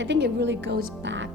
I think it really goes back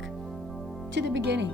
to the beginning.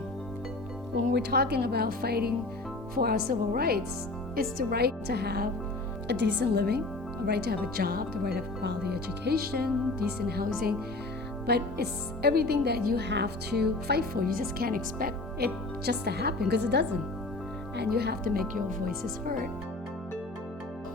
When we're talking about fighting for our civil rights, it's the right to have a decent living, the right to have a job, the right to have quality education, decent housing. But it's everything that you have to fight for. You just can't expect it just to happen, because it doesn't. And you have to make your voices heard.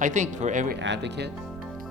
I think for every advocate,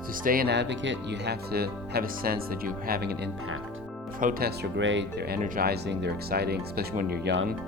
to stay an advocate, you have to have a sense that you're having an impact. Protests are great, they're energizing, they're exciting, especially when you're young.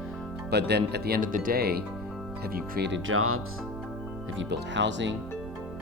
But then at the end of the day, have you created jobs? Have you built housing?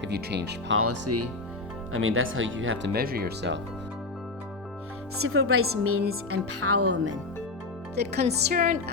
Have you changed policy? I mean, that's how you have to measure yourself. Civil rights means empowerment. The concern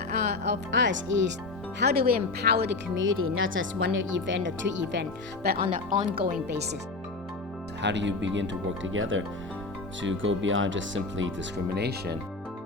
of us is how do we empower the community, not just one event or two events, but on an ongoing basis. How do you begin to work together to go beyond just simply discrimination,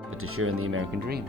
but to share in the American dream?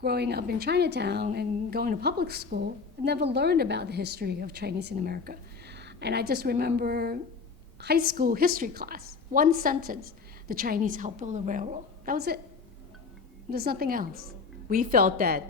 Growing up in Chinatown and going to public school, I never learned about the history of Chinese in America. And I just remember high school history class, one sentence, the Chinese helped build a railroad. That was it. There's nothing else. We felt that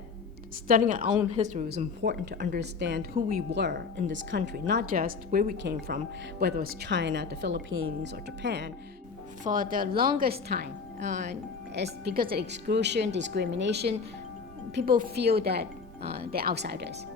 studying our own history was important to understand who we were in this country, not just where we came from, whether it was China, the Philippines, or Japan. For the longest time, because of exclusion, discrimination, people feel that they're outsiders.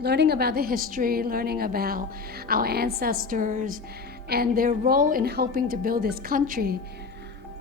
Learning about the history, learning about our ancestors and their role in helping to build this country,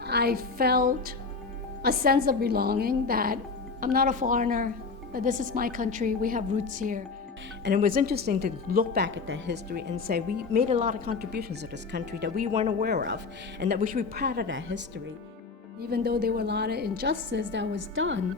I felt a sense of belonging, that I'm not a foreigner, but this is my country, we have roots here. And it was interesting to look back at that history and say we made a lot of contributions to this country that we weren't aware of, and that we should be proud of that history. Even though there were a lot of injustice that was done,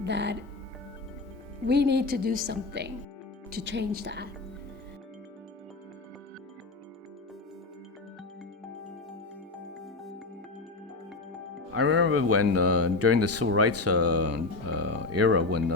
that we need to do something to change that. I remember when, during the civil rights era, when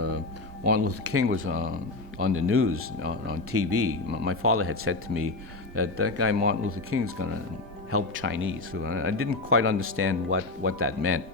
Martin Luther King was on the news, on TV, my father had said to me that guy Martin Luther King is going to help Chinese. So I didn't quite understand what that meant.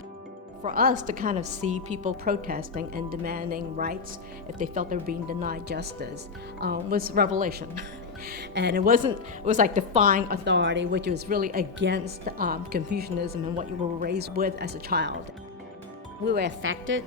For us to kind of see people protesting and demanding rights if they felt they were being denied justice was revelation. And it was like defying authority, which was really against Confucianism and what you were raised with as a child. We were affected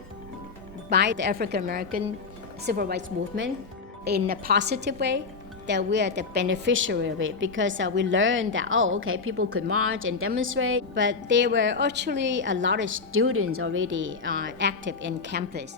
by the African American civil rights movement in a positive way, that we are the beneficiary of it, because we learned that, people could march and demonstrate, but there were actually a lot of students already active in campus.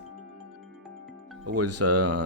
It was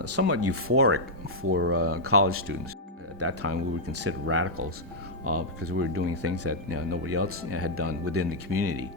somewhat euphoric for college students. At that time, we were considered radicals because we were doing things that nobody else had done within the community.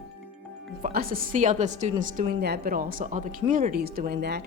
For us to see other students doing that, but also other communities doing that,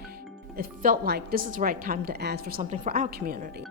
it felt like this is the right time to ask for something for our community.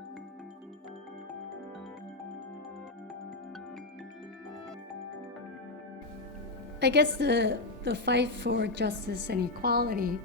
I guess the fight for justice and equality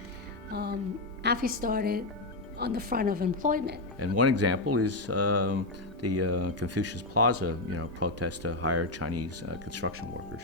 actually started on the front of employment. And one example is the Confucius Plaza, protest to hire Chinese construction workers.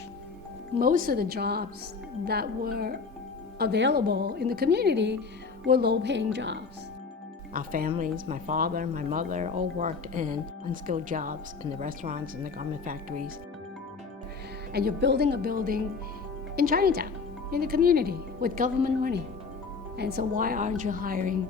Most of the jobs that were available in the community were low-paying jobs. Our families, my father, my mother, all worked in unskilled jobs in the restaurants and the garment factories. And you're building a building in Chinatown, in the community, with government money. And so why aren't you hiring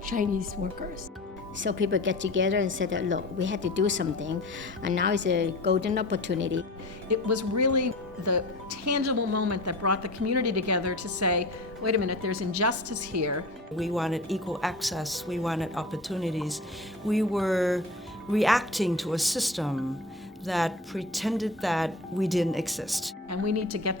Chinese workers? So people get together and said, look, we had to do something, and now it's a golden opportunity. It was really the tangible moment that brought the community together to say, wait a minute, there's injustice here. We wanted equal access, we wanted opportunities. We were reacting to a system that pretended that we didn't exist. And we need to get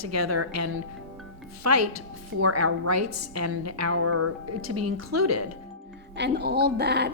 together and fight for our rights and to be included. And all that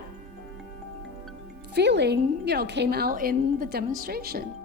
feeling, came out in the demonstration.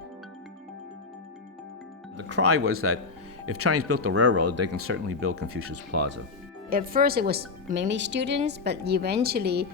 The cry was that if Chinese built the railroad, they can certainly build Confucius Plaza. At first, it was mainly students, but eventually,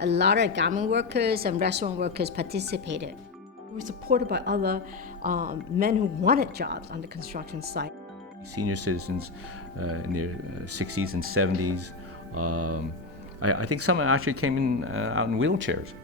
a lot of garment workers and restaurant workers participated. We were supported by other men who wanted jobs on the construction site. Senior citizens in their 60s and 70s. I think some actually came in out in wheelchairs.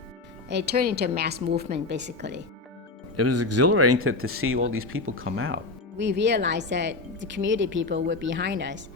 It turned into a mass movement, basically. It was exhilarating to see all these people come out. We realized that the community people were behind us.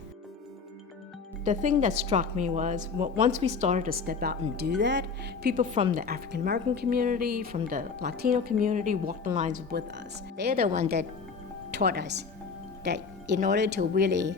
The thing that struck me was once we started to step out and do that, people from the African American community, from the Latino community walked the lines with us. They're the one that taught us that in order to really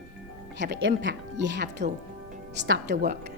have an impact, you have to stop the work.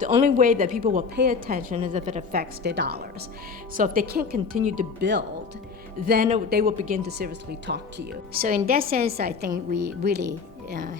The only way that people will pay attention is if it affects their dollars. So if they can't continue to build, then they will begin to seriously talk to you. So in that sense, I think we really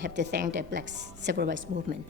have to thank the Black Civil Rights Movement.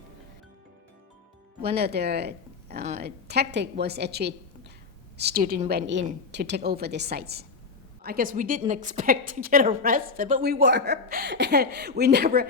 One of the tactics was actually students went in to take over the sites. I guess we didn't expect to get arrested, but we were. We never,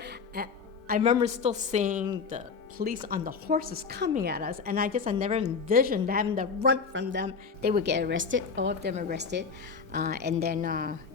I remember still seeing the police on the horses coming at us, and I never envisioned having to run from them. They would get arrested, all of them arrested, and then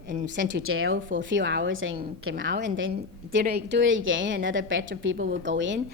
and sent to jail for a few hours and came out, and then do it again. Another batch of people would go in.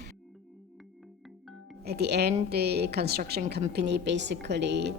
At the end, the construction company basically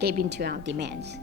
gave in to our demands.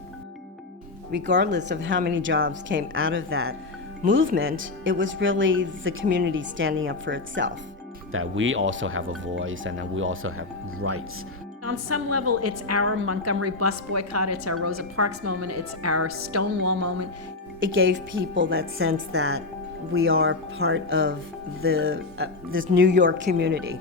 Regardless of how many jobs came out of that movement, it was really the community standing up for itself. That we also have a voice and that we also have rights. On some level, it's our Montgomery bus boycott, it's our Rosa Parks moment, it's our Stonewall moment. It gave people that sense that we are part of this New York community.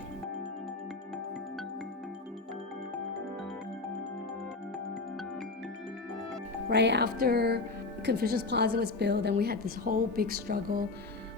Right after Confucius Plaza was built, and we had this whole big struggle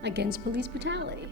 against police brutality.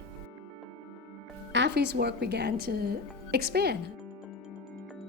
AFI's work began to expand.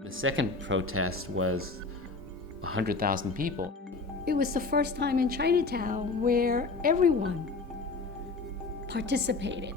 The second protest was 100,000 people. It was the first time in Chinatown where everyone participated.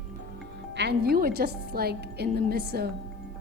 And you were just like in the midst of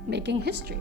making history.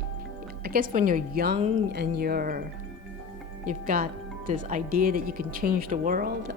I guess when you're young and you've got this idea that you can change the world,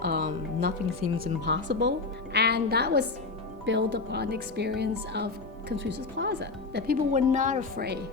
nothing seems impossible. And that was built upon the experience of Confucius Plaza, that people were not afraid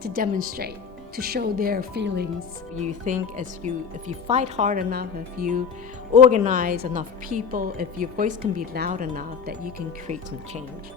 to demonstrate, to show their feelings. You think if you fight hard enough, if you organize enough people, if your voice can be loud enough, that you can create some change.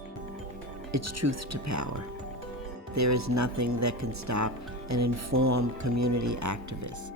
It's truth to power. There is nothing that can stop an informed community activist.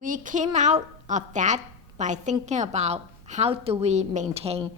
We came out of that by thinking about how do we maintain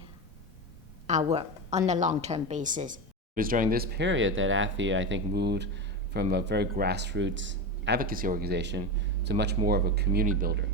our work on a long-term basis. It was during this period that AFI, I think, moved from a very grassroots advocacy organization to much more of a community builder.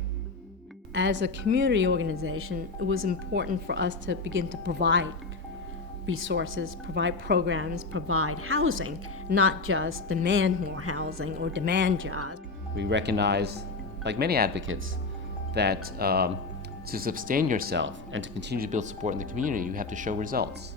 As a community organization, it was important for us to begin to provide resources, provide programs, provide housing, not just demand more housing or demand jobs. We recognize, like many advocates, that to sustain yourself and to continue to build support in the community, you have to show results.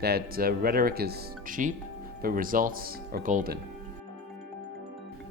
That rhetoric is cheap, but results are golden.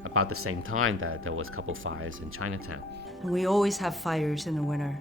About the same time that there was a couple fires in Chinatown. We always have fires in the winter.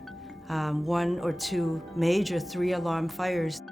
1 or 2 major 3-alarm fires.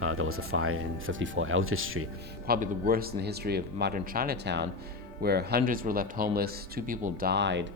There was a fire in 54 Eldridge Street. Probably the worst in the history of modern Chinatown, where hundreds were left homeless, 2 people died,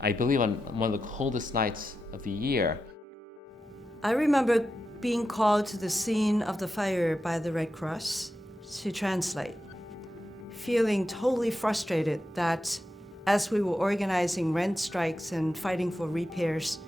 I believe on one of the coldest nights of the year. I remember being called to the scene of the fire by the Red Cross to translate, feeling totally frustrated that as we were organizing rent strikes and fighting for repairs,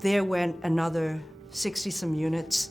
there went another 60-some units,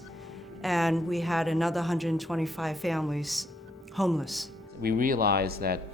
and we had another 125 families homeless. We realized that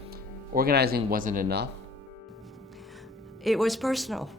organizing wasn't enough. It was personal.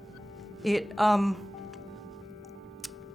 It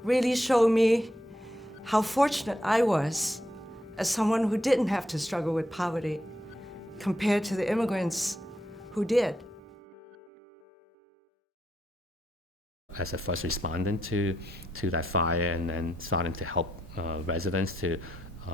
really showed me how fortunate I was as someone who didn't have to struggle with poverty compared to the immigrants who did. as a first respondent to that fire, and then starting to help residents to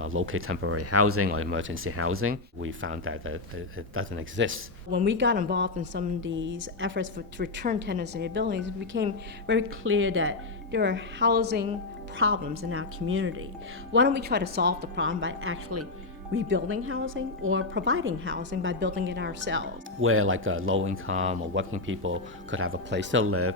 locate temporary housing or emergency housing. We found that it doesn't exist. When we got involved in some of these efforts to return tenants to their buildings, it became very clear that there are housing problems in our community. Why don't we try to solve the problem by actually rebuilding housing or providing housing by building it ourselves? Where like low income or working people could have a place to live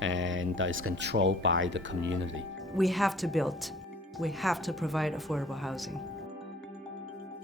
and is controlled by the community. We have to build. We have to provide affordable housing.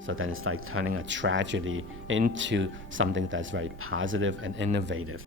So then it's like turning a tragedy into something that's very positive and innovative.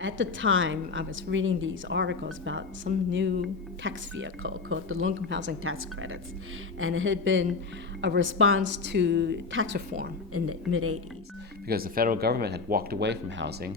At the time, I was reading these articles about some new tax vehicle called the low-income housing tax credits, and it had been a response to tax reform in the mid-'80s. Because the federal government had walked away from housing.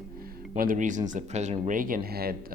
One of the reasons that President Reagan had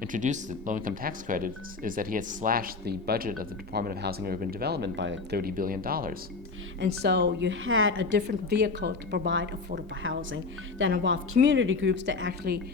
introduced the low-income tax credits is that he had slashed the budget of the Department of Housing and Urban Development by like $30 billion. And so you had a different vehicle to provide affordable housing that involved community groups that actually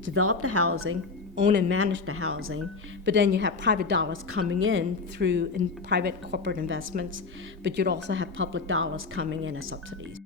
develop the housing, own and manage the housing, but then you have private dollars coming in through private corporate investments, but you'd also have public dollars coming in as subsidies.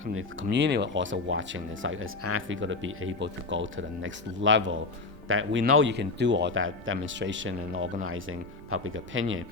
I mean, the community was also watching this, like, is AFI going to be able to go to the next level? That we know you can do all that demonstration and organizing public opinion,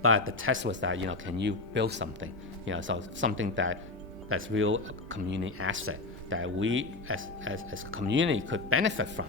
but the test was that, can you build something? So something that's real community asset that we as a community could benefit from.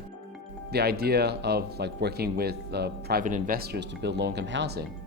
The idea of like working with private investors to build low-income housing.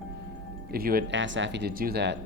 If you had asked AFI to do that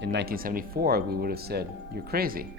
in 1974, we would have said, you're crazy.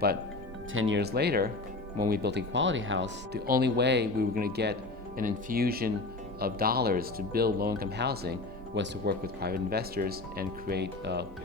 But 10 years later, when we built Equality House, the only way we were going to get an infusion of dollars to build low-income housing was to work with private investors and create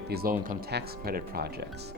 these low-income tax credit projects.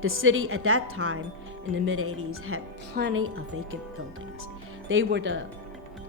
The city at that time, in the mid-'80s, had plenty of vacant buildings. They were the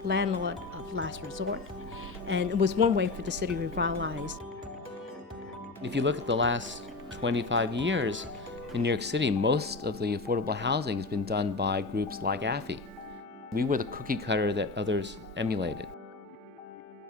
landlord of last resort, and it was one way for the city to revitalize. If you look at the last 25 years, in New York City, most of the affordable housing has been done by groups like AFI. We were the cookie cutter that others emulated.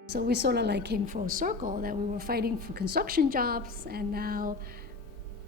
So we sort of like came full circle, that we were fighting for construction jobs, and now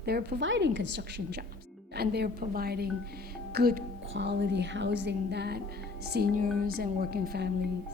they're providing construction jobs. And they're providing good quality housing that seniors and working families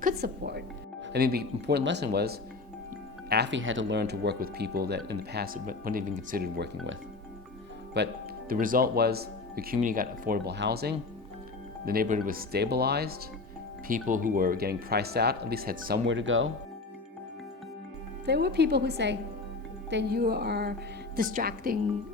could support. I think the important lesson was AFI had to learn to work with people that in the past it wouldn't even considered working with. But the result was the community got affordable housing, the neighborhood was stabilized, people who were getting priced out at least had somewhere to go. There were people who say that you are distracting,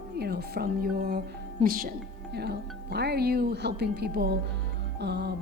from your mission. Why are you helping people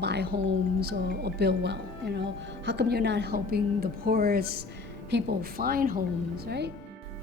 buy homes or build wealth? How come you're not helping the poorest people find homes, right?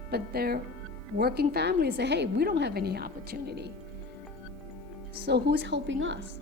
But they're working families say, hey, we don't have any opportunity. So who's helping us?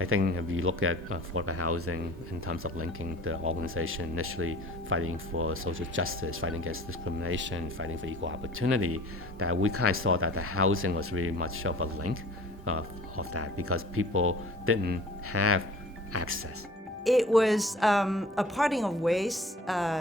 I think if you look at affordable housing in terms of linking the organization initially fighting for social justice, fighting against discrimination, fighting for equal opportunity, that we kind of saw that the housing was really much of a link of that because people didn't have access. It was a parting of ways,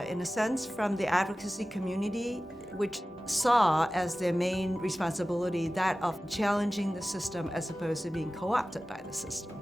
in a sense, from the advocacy community, which saw as their main responsibility that of challenging the system as opposed to being co-opted by the system.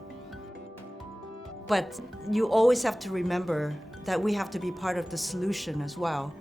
But you always have to remember that we have to be part of the solution as well.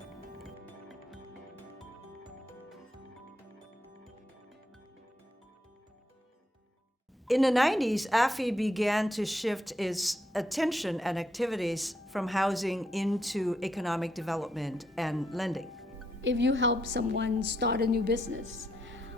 In the 90s, AFI began to shift its attention and activities from housing into economic development and lending. If you help someone start a new business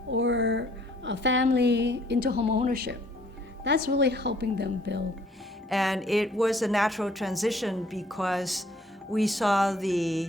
or a family into home ownership, that's really helping them build. And it was a natural transition because we saw the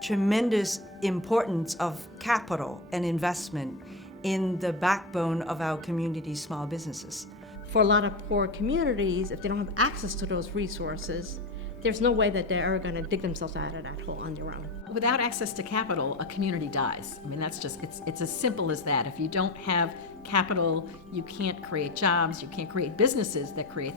tremendous importance of capital and investment in the backbone of our community's small businesses. For a lot of poor communities, if they don't have access to those resources, there's no way that they're going to dig themselves out of that hole on their own. Without access to capital, a community dies. I mean, that's just, it's as simple as that. If you don't have capital, you can't create jobs, you can't create businesses that create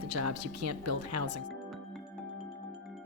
the jobs, you can't build housing.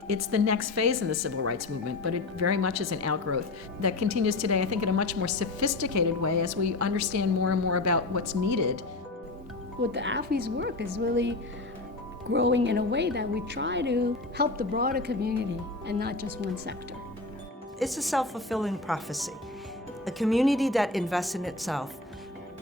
It's the next phase in the civil rights movement, but it very much is an outgrowth that continues today, I think, in a much more sophisticated way as we understand more and more about what's needed. What the AFI's work is really growing in a way that we try to help the broader community and not just one sector. It's a self-fulfilling prophecy. A community that invests in itself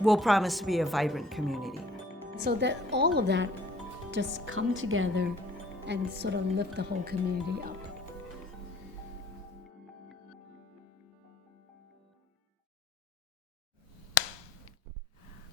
will promise to be a vibrant community. So that all of that just come together and sort of lift the whole community up.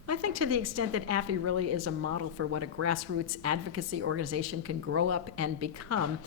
I think to the extent that AFI really is a model for what a grassroots advocacy organization can grow up and become,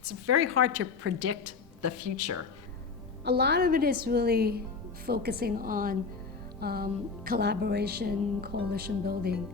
it's very hard to predict the future. A lot of it is really focusing on collaboration, coalition building.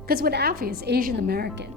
Because what AFI is Asian American.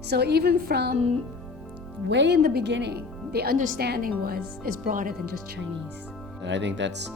So even from way in the beginning, the understanding is broader than just Chinese. And I think that's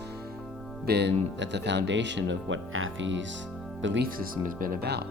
been at the foundation of what AFI's belief system has been about.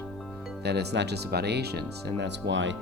That it's not just about Asians, and that's why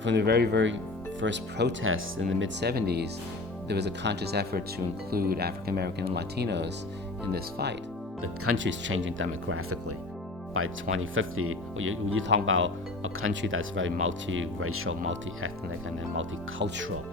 from the very, very first protests in the mid-70s, there was a conscious effort to include African American and Latinos in this fight. The country is changing demographically. By 2050, you talk about a country that's very multiracial, multi-ethnic, and then multicultural.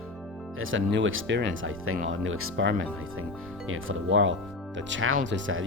It's a new experience, I think, or a new experiment, I think, for the world. The challenge is that,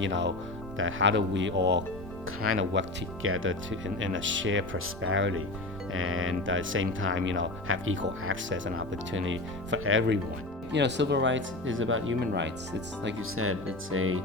that how do we all kind of work together in a shared prosperity, and at the same time, have equal access and opportunity for everyone. Civil rights is about human rights. It's like you said, it's the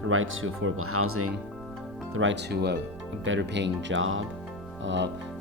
right to affordable housing, the right to a better paying job,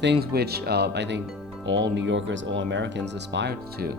things which I think all New Yorkers, all Americans aspire to.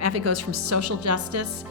AFI goes from social justice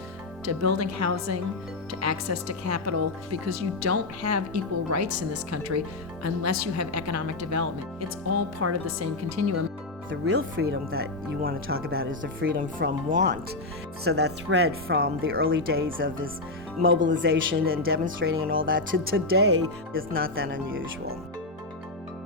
to building housing to access to capital, because you don't have equal rights in this country unless you have economic development. It's all part of the same continuum. The real freedom that you want to talk about is the freedom from want. So that thread from the early days of this mobilization and demonstrating and all that to today is not that unusual.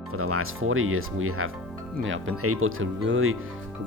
For the last 40 years, we have been able to really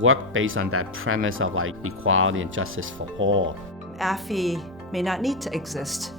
work based on that premise of equality and justice for all. AFI may not need to exist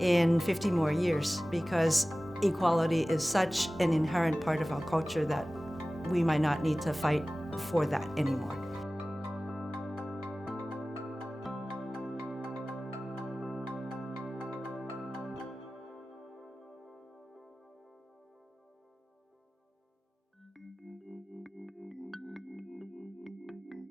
in 50 more years because equality is such an inherent part of our culture that we might not need to fight for that anymore.